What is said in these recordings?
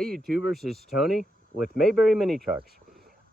Hey YouTubers, it's Tony with Mayberry Mini Trucks.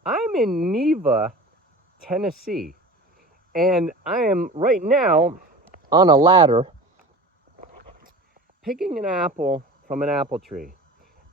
I'm in Neva, Tennessee, and I am right now on a ladder picking an apple from an apple tree.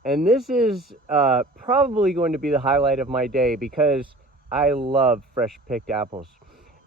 And this is probably going to be the highlight of my day because I love fresh picked apples.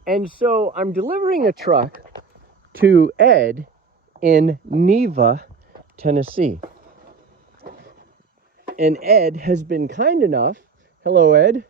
And so I'm delivering a truck to Ed in Neva, Tennessee. And Ed has been kind enough. Hello, Ed.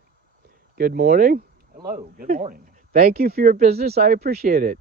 Good morning. Hello, good morning. Thank you for your business. I appreciate it.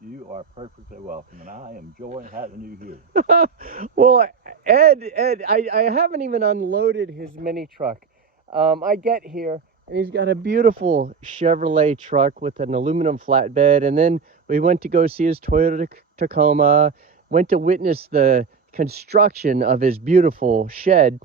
You are perfectly welcome, and I enjoy having you here. Well, Ed, I haven't even unloaded his mini truck. I get here, and he's got a beautiful Chevrolet truck with an aluminum flatbed, and then we went to go see his Toyota Tacoma, went to witness the construction of his beautiful shed,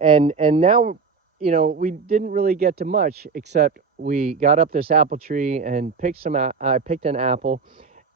and now, you know, we didn't really get to much except we got up this apple tree and picked I picked an apple,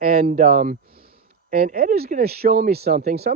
and Ed is going to show me something. So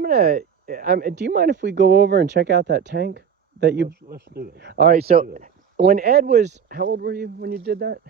do you mind if we go over and check out that tank that you? Let's do it. All right. So when Ed was, how old were you when you did that?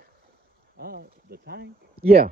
The tank? Yeah.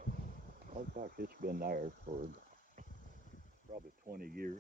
Oh gosh, it's been there for probably 20 years.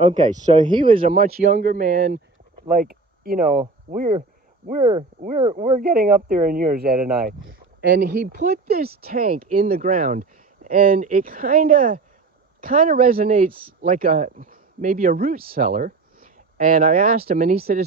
Okay. So he was a much younger man. Like, you know, we're getting up there in years, Ed and I. And he put this tank in the ground, and it kind of resonates like maybe a root cellar. And I asked him, and he said,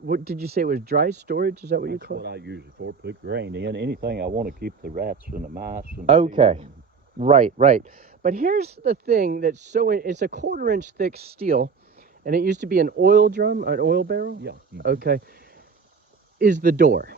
what did you say it was, dry storage? Is that what you call it? That's what I use it for, put grain in, anything I want to keep the rats and the mice. And okay, right. But here's the thing that's it's a 1/4 inch thick steel, and it used to be an oil drum, an oil barrel? Yeah. Okay, is the door.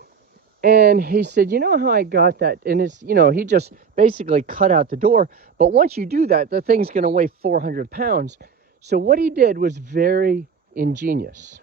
And he said, you know how I got that? And it's, you know, he just basically cut out the door. But once you do that, the thing's going to weigh 400 pounds. So what he did was very ingenious.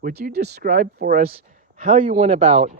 Would you describe for us how you went about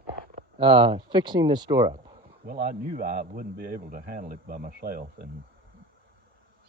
fixing this door up? Well, I knew I wouldn't be able to handle it by myself. And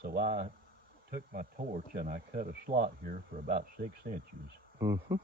so I took my torch and I cut a slot here for about 6 inches. Mm-hmm.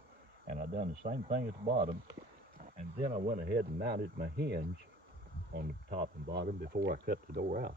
And I done the same thing at the bottom. And then I went ahead and mounted my hinge on the top and bottom before I cut the door out.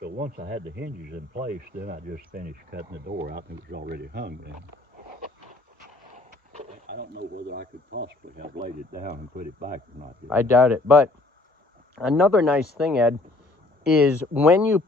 So once I had the hinges in place, then I just finished cutting the door out, and it was already hung then. I don't know whether I could possibly have laid it down and put it back or not. I doubt it. But another nice thing, Ed, is when you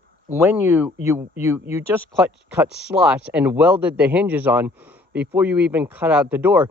just cut slots and welded the hinges on before you even cut out the door.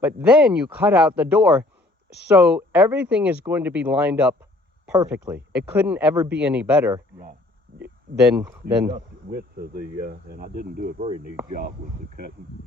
But then you cut out the door, so everything is going to be lined up perfectly. It couldn't ever be any better. Right. Then You've got the width of the, and I didn't do a very neat job with the cutting,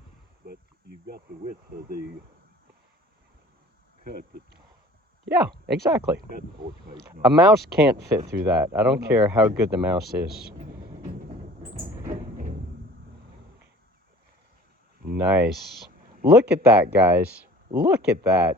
but you've got the width of the cut. Yeah, exactly. A mouse can't fit through that. I don't care how good the mouse is. Nice. Look at that, guys. Look at that.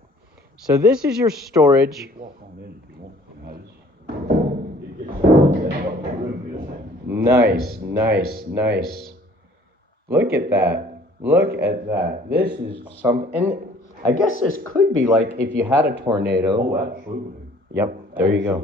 So this is your storage. Just walk on in if you want to. It gets what the room is. Nice. Look at that. Look at that. This is and I guess this could be like if you had a tornado. Oh, absolutely. Yep, there you go.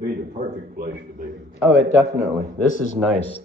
Be the perfect place to be. Oh, it definitely. This is nice.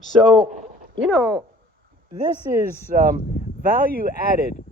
So, you know, this is value added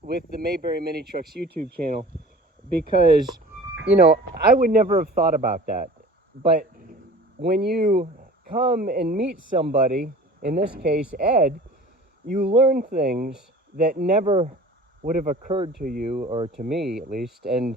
with the Mayberry Mini Trucks YouTube channel because, you know, I would never have thought about that. But when you come and meet somebody, in this case, Ed, you learn things that never would have occurred to you, or to me at least, and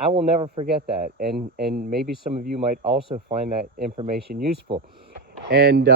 I will never forget that. And maybe some of you might also find that information useful. And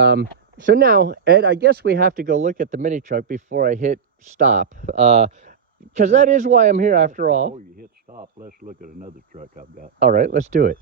so now, Ed, I guess we have to go look at the mini truck before I hit stop, because that is why I'm here after all. Before you hit stop, let's look at another truck I've got. All right, let's do it.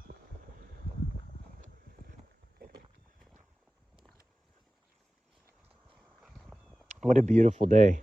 What a beautiful day.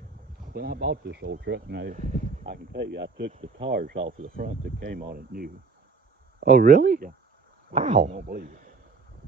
When I bought this old truck, and I can tell you, I took the tires off of the front that came on it new. Oh, really? Yeah. Wow. I don't believe it.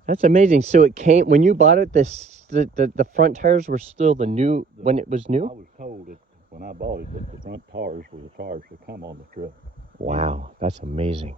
That's amazing. So it came when you bought it. The front tires were still the new when it was I new. was told that when I bought it that the front tires were the tires that come on the truck. Wow, that's amazing.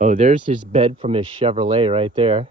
Oh, there's his bed from his Chevrolet right there.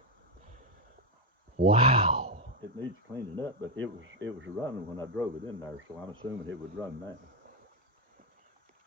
Wow. It needs cleaning up, but it was running when I drove it in there, so I'm assuming it would run now.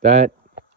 That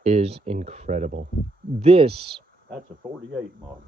is incredible. This That's a 48 model.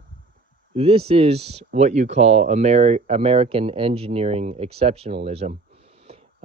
this is what you call American engineering exceptionalism.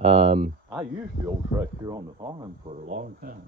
I used the old truck here on the farm for a long time.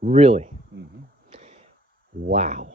Really. Mm-hmm. Wow.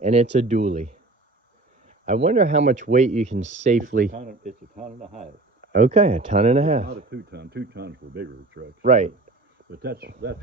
And it's a dually. I wonder how much weight you can safely. It's a ton and a half. Okay, a ton and a It's half. not a 2 ton. 2 tons were bigger trucks. Right. But that's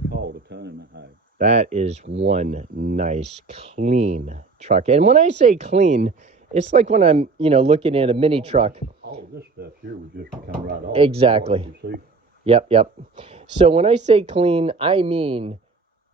called a ton and a half. That is one nice, clean truck. And when I say clean, it's like when I'm, looking at a mini truck. All of this stuff here would just come right off. Exactly. You see? Yep. So when I say clean, I mean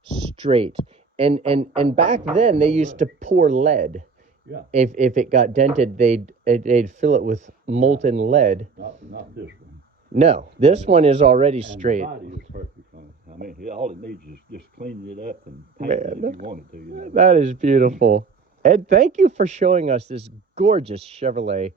straight. And back then they used to pour lead. Yeah. If it got dented, they'd fill it with molten lead. Not this one. No, this one is already straight. And the body is perfect on it. I mean, all it needs is just cleaning it up and painting it if you wanted to. That is beautiful. Ed, thank you for showing us this gorgeous Chevrolet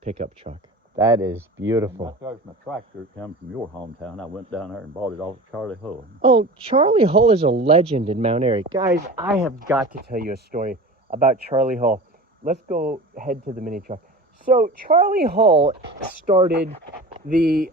pickup truck. That is beautiful. And there's my tractor. It comes from your hometown. I went down there and bought it off of Charlie Hull. Oh, Charlie Hull is a legend in Mount Airy. Guys, I have got to tell you a story about Charlie Hull. Let's go head to the mini truck. So Charlie Hull started the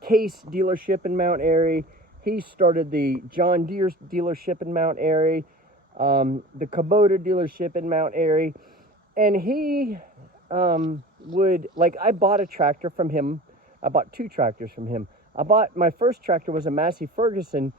Case dealership in Mount Airy. He started the John Deere dealership in Mount Airy, the Kubota dealership in Mount Airy. And he I bought a tractor from him. I bought 2 tractors from him. My first tractor was a Massey Ferguson,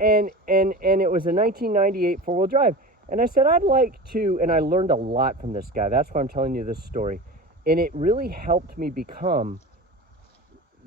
and it was a 1998 4-wheel drive. And I said, I'd like to, and I learned a lot from this guy. That's why I'm telling you this story. And it really helped me become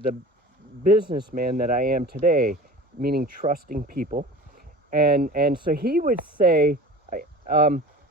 the businessman that I am today, meaning trusting people. And so he would say,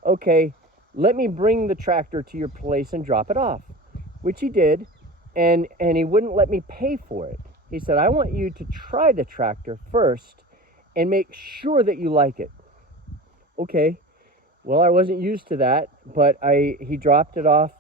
okay, let me bring the tractor to your place and drop it off, which he did. And he wouldn't let me pay for it. He said, I want you to try the tractor first and make sure that you like it. Okay, well, I wasn't used to that, but he dropped it off,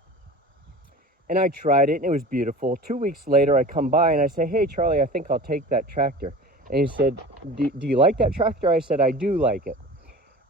and I tried it, and it was beautiful. 2 weeks later, I come by, and I say, hey, Charlie, I think I'll take that tractor. And he said, do you like that tractor? I said, I do like it.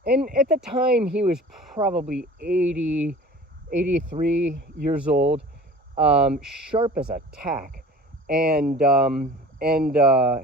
And at the time, he was probably 80, 83 years old, sharp as a tack. And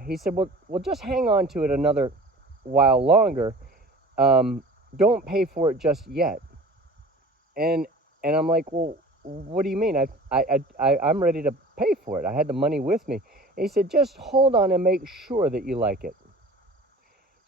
he said, well, just hang on to it another while longer. Don't pay for it just yet. And I'm like, well, what do you mean? I'm ready to pay for it. I had the money with me. And he said, just hold on and make sure that you like it.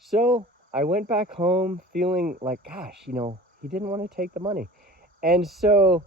So I went back home feeling like, gosh, he didn't want to take the money. And so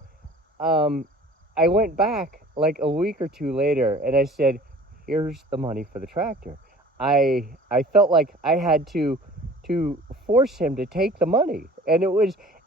I went back like a week or 2 later, and I said, here's the money for the tractor. I felt like I had to force him to take the money. And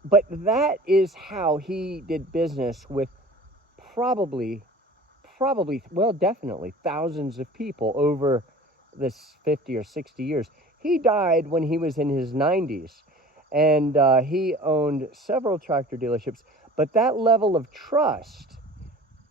but that is how he did business with probably, well, definitely thousands of people over this 50 or 60 years. He died when he was in his 90s, and he owned several tractor dealerships. But that level of trust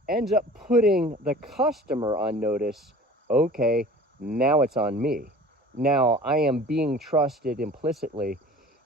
ends up putting the customer on notice. Okay, now it's on me. Now I am being trusted implicitly.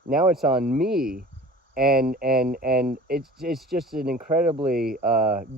Now it's on me, and it's just an incredibly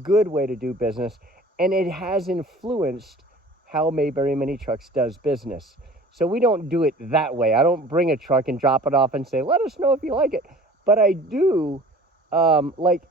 good way to do business, and it has influenced how Mayberry Mini Trucks does business. So we don't do it that way. I don't bring a truck and drop it off and say, let us know if you like it. But I do, like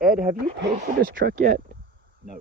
Ed, have you paid for this truck yet? No.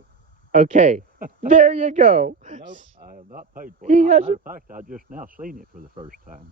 Okay, there you go. Nope, I have not paid for it. Matter of fact, I just now seen it for the first time.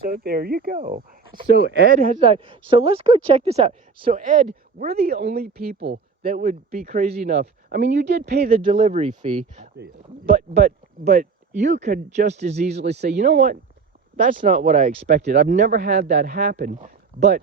So there you go. So Ed has that. So let's go check this out. So Ed, we're the only people that would be crazy enough. I mean, you did pay the delivery fee, I did. but you could just as easily say, you know what? That's not what I expected. I've never had that happen. But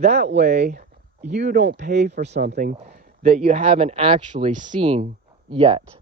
that way you don't pay for something that you haven't actually seen yet.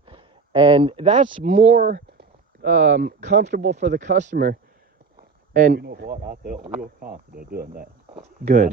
And that's more comfortable for the customer. And you know what? I felt real confident doing that. good.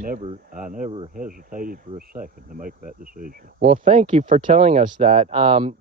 I never hesitated for a second to make that decision. Well, thank you for telling us that.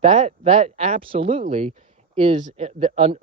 That absolutely is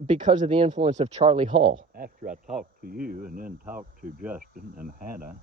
because of the influence of Charlie Hull. After I talked to you and then talked to Justin and Hannah,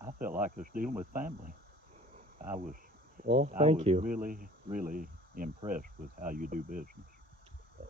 I felt like I was dealing with family. Well, I thank was you. really, really impressed with how you do business.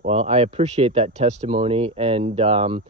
Well, I appreciate that testimony, and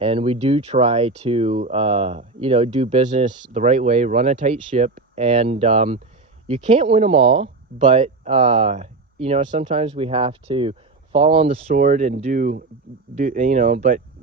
we do try to do business the right way, run a tight ship, and you can't win them all, but sometimes we have to fall on the sword and do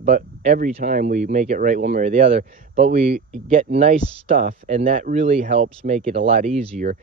but every time we make it right one way or the other, but we get nice stuff, and that really helps make it a lot easier,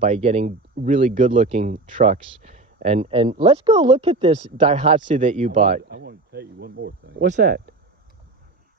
by getting really good looking trucks. And let's go look at this Daihatsu that you bought. I want to tell you one more thing. What's that?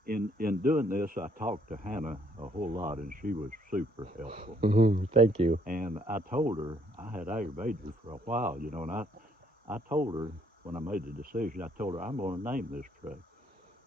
In doing this, I talked to Hannah a whole lot, and she was super helpful. Thank you. And I told her, I had aggravated her for a while, and I told her when I made the decision, I told her, I'm going to name this truck.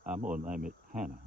I'm going to name it Hannah.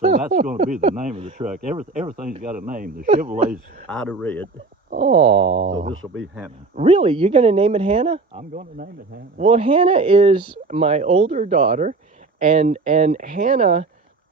So that's going to be the name of the truck. Everything's got a name. The Chevrolet's Ida Red. Oh. So this will be Hannah. Really? You're going to name it Hannah? I'm going to name it Hannah. Well, Hannah is my older daughter, and Hannah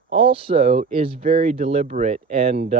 also is very deliberate and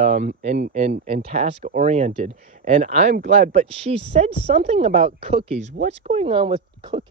task oriented, and I'm glad. But she said something about cookies. What's going on with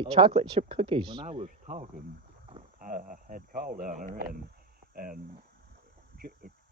chocolate chip cookies? When I was talking, I had called down there, and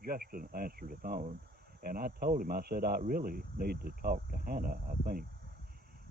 Justin answered the phone, and I told him, I said, I really need to talk to Hannah, I think.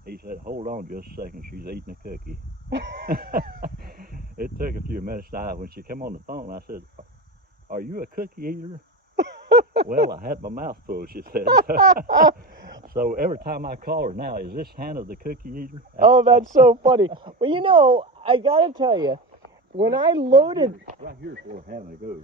He said, hold on just a second, she's eating a cookie. It took a few minutes. When she came on the phone, I said, are you a cookie eater? Well, I had my mouth full, she said. So every time I call her now, is this Hannah the cookie eater? Oh, that's so funny. Well, I got to tell you, when I loaded... Right here's where Hannah goes.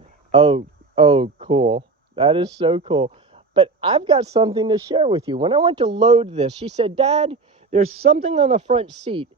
Oh, cool. That is so cool. But I've got something to share with you. When I went to load this, she said, Dad, there's something on the front seat,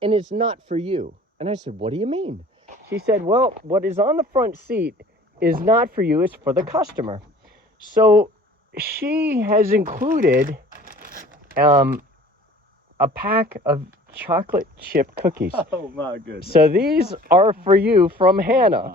and it's not for you. And I said, what do you mean? She said, well, what is on the front seat is not for you, it's for the customer. So she has included a pack of chocolate chip cookies. Oh, my goodness. So these are for you from Hannah.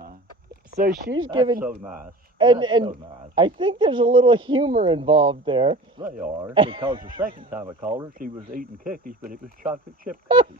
So she's giving... That's so nice. And so nice. I think there's a little humor involved there. They are, because the second time I called her, she was eating cookies, but it was chocolate chip cookies.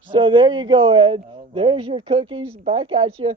So there you go, Ed. Oh, there's your cookies, back at you.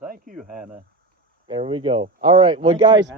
Thank you, Hannah. There we go. All right, well, guys,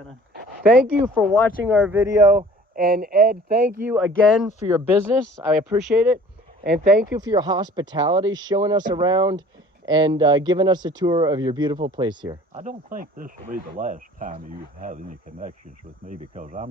thank you for watching our video. And Ed, thank you again for your business. I appreciate it. And thank you for your hospitality, showing us around and giving us a tour of your beautiful place here. I don't think this will be the last time you have any connections with me, because I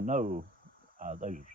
know there's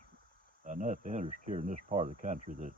enough interest here in this part of the country that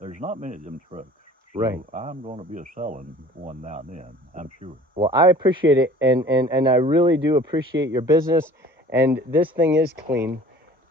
there's not many of them trucks. So right. I'm going to be selling one now and then, I'm sure. Well, I appreciate it, and I really do appreciate your business. And this thing is clean,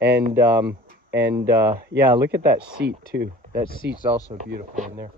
and yeah, look at that seat too. That seat's also beautiful in there.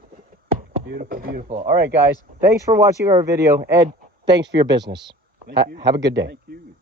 Beautiful, beautiful. All right, guys. Thanks for watching our video. Ed, thanks for your business. Thank you. Have a good day. Thank you.